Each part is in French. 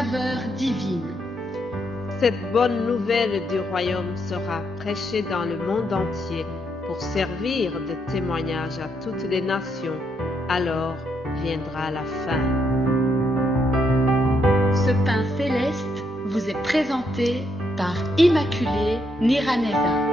saveur divine. Cette bonne nouvelle du royaume sera prêchée dans le monde entier pour servir de témoignage à toutes les nations. Alors viendra la fin. Ce pain céleste vous est présenté par Immaculée Niraneza.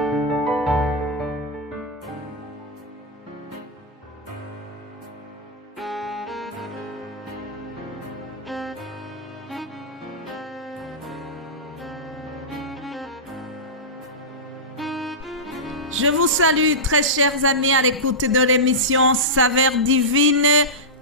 Je vous salue très chers amis à l'écoute de l'émission Saveur divine.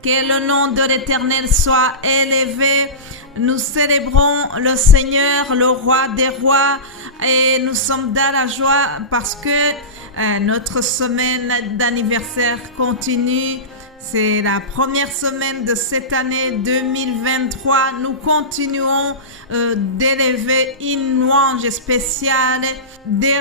Que le nom de l'Éternel soit élevé. Nous célébrons le Seigneur, le roi des rois, et nous sommes dans la joie parce que notre semaine d'anniversaire continue. C'est la première semaine de cette année 2023. Nous continuons d'élever une louange spéciale, des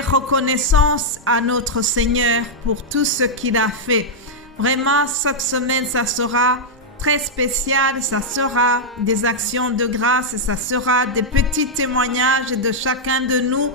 reconnaissances à notre Seigneur pour tout ce qu'il a fait. Vraiment, cette semaine, ça sera très spécial, ça sera des actions de grâce, ça sera des petits témoignages de chacun de nous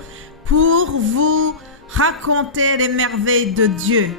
pour vous raconter les merveilles de Dieu.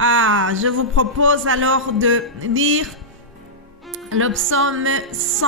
Je vous propose alors de lire le psaume 100.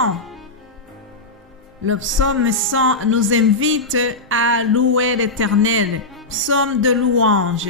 Le psaume 100 nous invite à louer l'Éternel. Psaume de louange.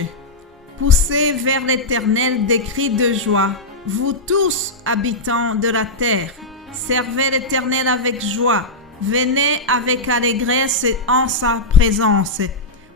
Poussez vers l'Éternel des cris de joie, vous tous habitants de la terre. Servez l'Éternel avec joie. Venez avec allégresse en sa présence.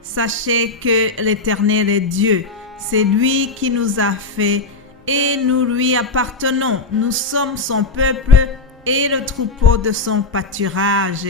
Sachez que l'Éternel est Dieu. C'est lui qui nous a fait et nous lui appartenons. Nous sommes son peuple et le troupeau de son pâturage.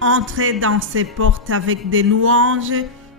Entrez dans ses portes avec des louanges,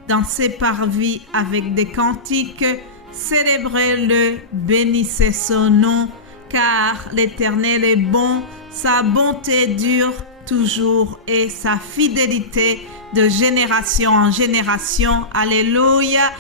dans ses parvis avec des cantiques. Célébrez-le, bénissez son nom, car l'Éternel est bon, sa bonté dure toujours et sa fidélité de génération en génération. Alléluia!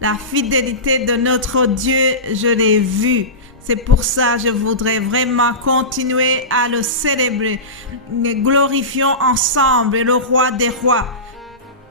La fidélité de notre Dieu, je l'ai vue. C'est pour ça que je voudrais vraiment continuer à le célébrer. Glorifions ensemble le roi des rois.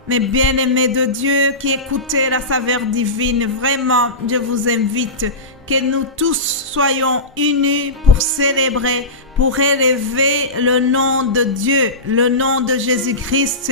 Mes bien-aimés de Dieu qui écoutez la saveur divine, vraiment, je vous invite que nous tous soyons unis pour célébrer, pour élever le nom de Dieu, le nom de Jésus-Christ.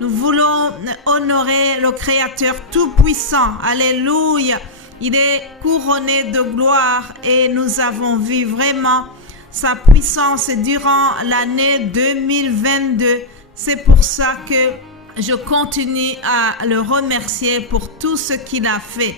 Nous voulons honorer le Créateur Tout-Puissant. Alléluia. Il est couronné de gloire et nous avons vu vraiment sa puissance durant l'année 2022. C'est pour ça que je continue à le remercier pour tout ce qu'il a fait.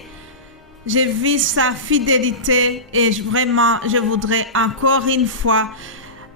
J'ai vu sa fidélité et vraiment, je voudrais encore une fois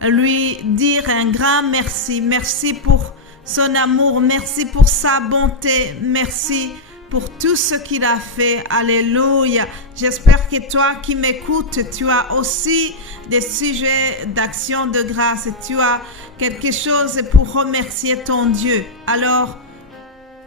lui dire un grand merci. Merci pour son amour, merci pour sa bonté, merci pour tout ce qu'il a fait. Alléluia. J'espère que toi qui m'écoutes, tu as aussi des sujets d'action de grâce. Tu as quelque chose pour remercier ton Dieu. Alors,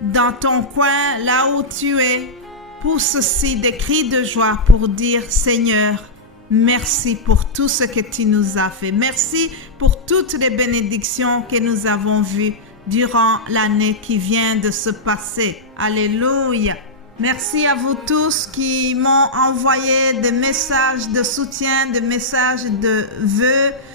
dans ton coin, là où tu es, pousse aussi des cris de joie pour dire Seigneur, merci pour tout ce que tu nous as fait. Merci pour toutes les bénédictions que nous avons vues durant l'année qui vient de se passer. Alléluia. Merci à vous tous qui m'ont envoyé des messages de soutien, des messages de vœux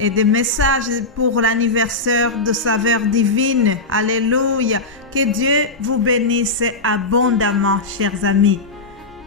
et des messages pour l'anniversaire de Saveur divine. Alléluia. Que Dieu vous bénisse abondamment, chers amis.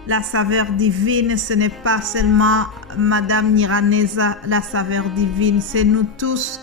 La saveur divine, ce n'est pas seulement Madame Niraneza, la saveur divine, c'est nous tous.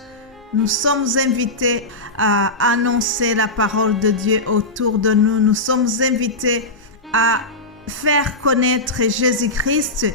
Nous sommes invités à annoncer la parole de Dieu autour de nous. Nous sommes invités à faire connaître Jésus-Christ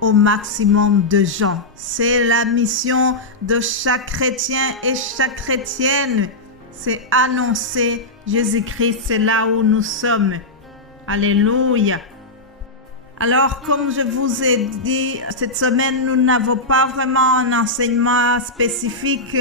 au maximum de gens. C'est la mission de chaque chrétien et chaque chrétienne. C'est annoncer Jésus-Christ, c'est là où nous sommes. Alléluia. Alors, comme je vous ai dit, cette semaine, nous n'avons pas vraiment un enseignement spécifique,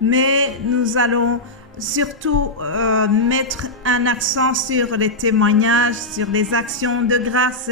mais nous allons surtout mettre un accent sur les témoignages, sur les actions de grâce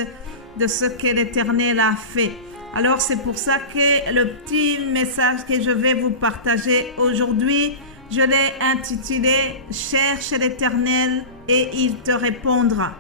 de ce que l'Éternel a fait. Alors c'est pour ça que le petit message que je vais vous partager aujourd'hui, je l'ai intitulé « Cherche l'Éternel et il te répondra ».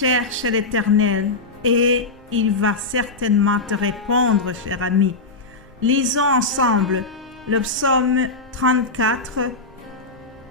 Cherche l'Éternel et il va certainement te répondre, cher ami. Lisons ensemble le psaume 34,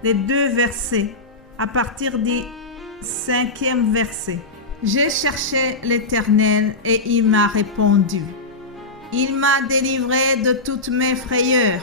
les 2 versets, à partir du 5e verset. J'ai cherché l'Éternel et il m'a répondu. Il m'a délivré de toutes mes frayeurs.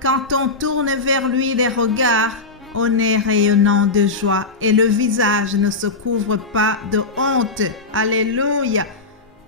Quand on tourne vers lui les regards, on est rayonnant de joie et le visage ne se couvre pas de honte. Alléluia!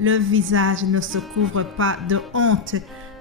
Le visage ne se couvre pas de honte.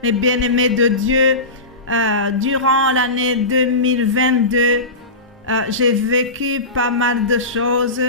Mes bien-aimés de Dieu, durant l'année 2022, j'ai vécu pas mal de choses.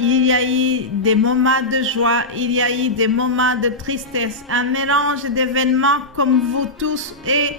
Il y a eu des moments de joie, il y a eu des moments de tristesse, un mélange d'événements comme vous tous et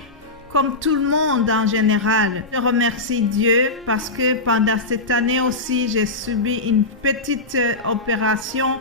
comme tout le monde en général. Je remercie Dieu parce que pendant cette année aussi, j'ai subi une petite opération,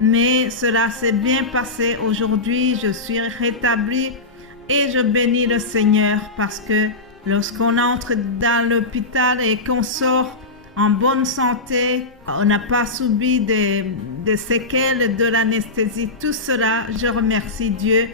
mais cela s'est bien passé. Aujourd'hui, je suis rétablie et je bénis le Seigneur parce que lorsqu'on entre dans l'hôpital et qu'on sort en bonne santé, on n'a pas subi des séquelles de l'anesthésie. Tout cela, je remercie Dieu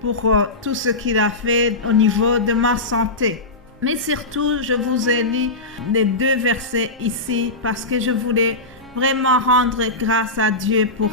pour tout ce qu'il a fait au niveau de ma santé. Mais surtout, je vous ai lu les 2 versets ici parce que je voulais vraiment rendre grâce à Dieu pour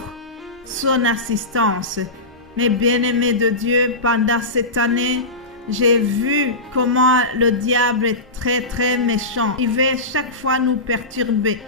son assistance. Mes bien-aimés de Dieu, pendant cette année, j'ai vu comment le diable est très méchant. Il veut chaque fois nous perturber.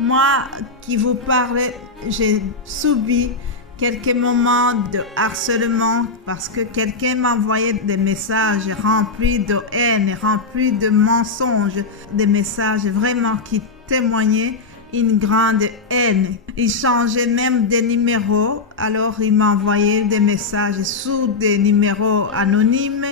Moi qui vous parle, j'ai subi quelques moments de harcèlement parce que quelqu'un m'envoyait des messages remplis de haine, remplis de mensonges, des messages vraiment qui témoignaient une grande haine. Il changeait même des numéros, alors il m'envoyait des messages sous des numéros anonymes,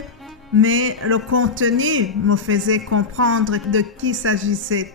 mais le contenu me faisait comprendre de qui s'agissait.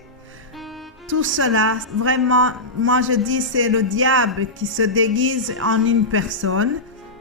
Tout cela, vraiment, moi je dis c'est le diable qui se déguise en une personne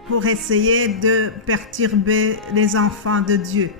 pour essayer de perturber les enfants de Dieu.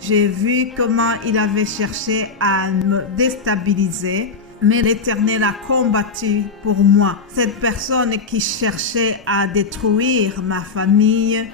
J'ai vu comment il avait cherché à me déstabiliser, mais l'Éternel a combattu pour moi. Cette personne qui cherchait à détruire ma famille,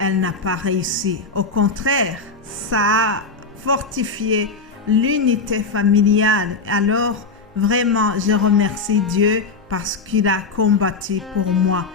elle n'a pas réussi. Au contraire, ça a fortifié l'unité familiale. Alors, vraiment, je remercie Dieu parce qu'il a combattu pour moi.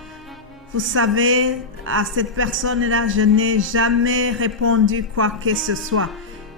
Vous savez, à cette personne-là, je n'ai jamais répondu quoi que ce soit.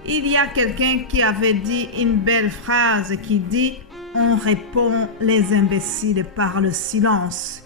Il y a quelqu'un qui avait dit une belle phrase qui dit « On répond les imbéciles par le silence ».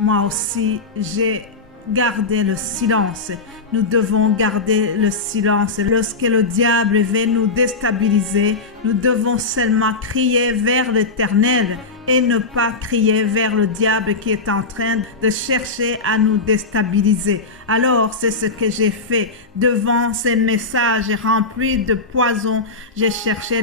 Moi aussi, j'ai gardé le silence. Nous devons garder le silence. Lorsque le diable veut nous déstabiliser, nous devons seulement crier vers l'Éternel et ne pas crier vers le diable qui est en train de chercher à nous déstabiliser. Alors, c'est ce que j'ai fait. Devant ces messages remplis de poison, j'ai cherché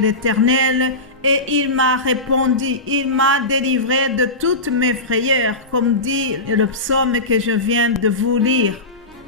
l'Éternel et il m'a répondu. Il m'a délivré de toutes mes frayeurs, comme dit le psaume que je viens de vous lire.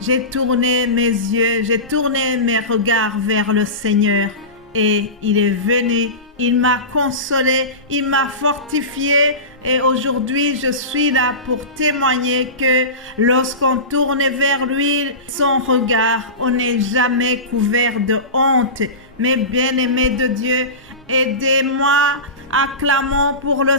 J'ai tourné mes yeux, j'ai tourné mes regards vers le Seigneur et il est venu. Il m'a consolé, il m'a fortifié et aujourd'hui je suis là pour témoigner que lorsqu'on tourne vers lui son regard, on n'est jamais couvert de honte. Mes bien-aimés de Dieu, aidez-moi, acclamons pour le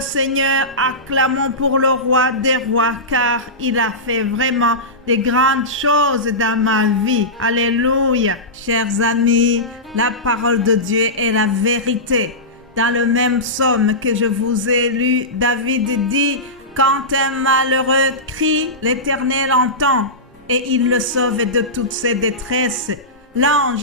Seigneur, acclamons pour le roi des rois car il a fait vraiment des grandes choses dans ma vie. Alléluia. Chers amis, la parole de Dieu est la vérité. Dans le même psaume que je vous ai lu, David dit « Quand un malheureux crie, l'Éternel entend et il le sauve de toutes ses détresses. L'ange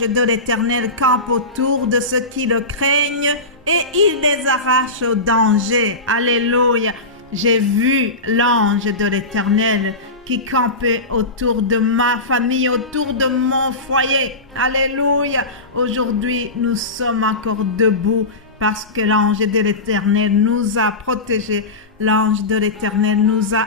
de l'Éternel campe autour de ceux qui le craignent et il les arrache au danger. » Alléluia. J'ai vu l'ange de l'Éternel qui campait autour de ma famille, autour de mon foyer. Alléluia. Aujourd'hui, nous sommes encore debout parce que l'ange de l'Éternel nous a protégés. L'ange de l'Éternel nous a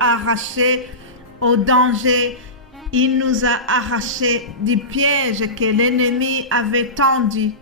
arrachés au danger. Il nous a arrachés du piège que l'ennemi avait tendu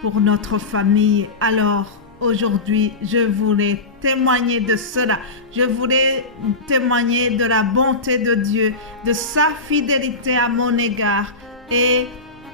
pour notre famille. Alors, aujourd'hui, je voulais témoigner de cela. Je voulais témoigner de la bonté de Dieu, de sa fidélité à mon égard. Et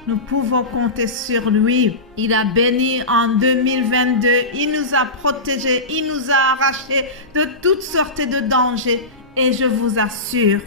nous pouvons compter sur lui. Il a béni en 2022. Il nous a protégés. Il nous a arrachés de toutes sortes de dangers. Et je vous assure,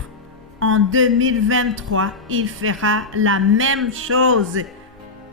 en 2023, il fera la même chose.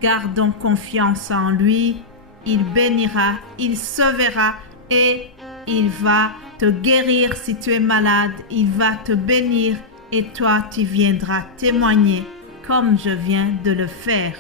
Gardons confiance en lui. Il bénira, il sauvera et il va te guérir si tu es malade. Il va te bénir et toi, tu viendras témoigner comme je viens de le faire.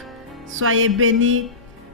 Soyez bénis,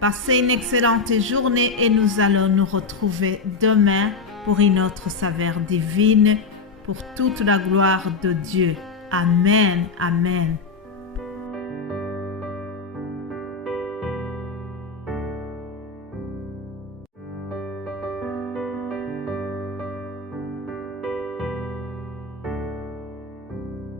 passez une excellente journée et nous allons nous retrouver demain pour une autre saveur divine, pour toute la gloire de Dieu. Amen, amen.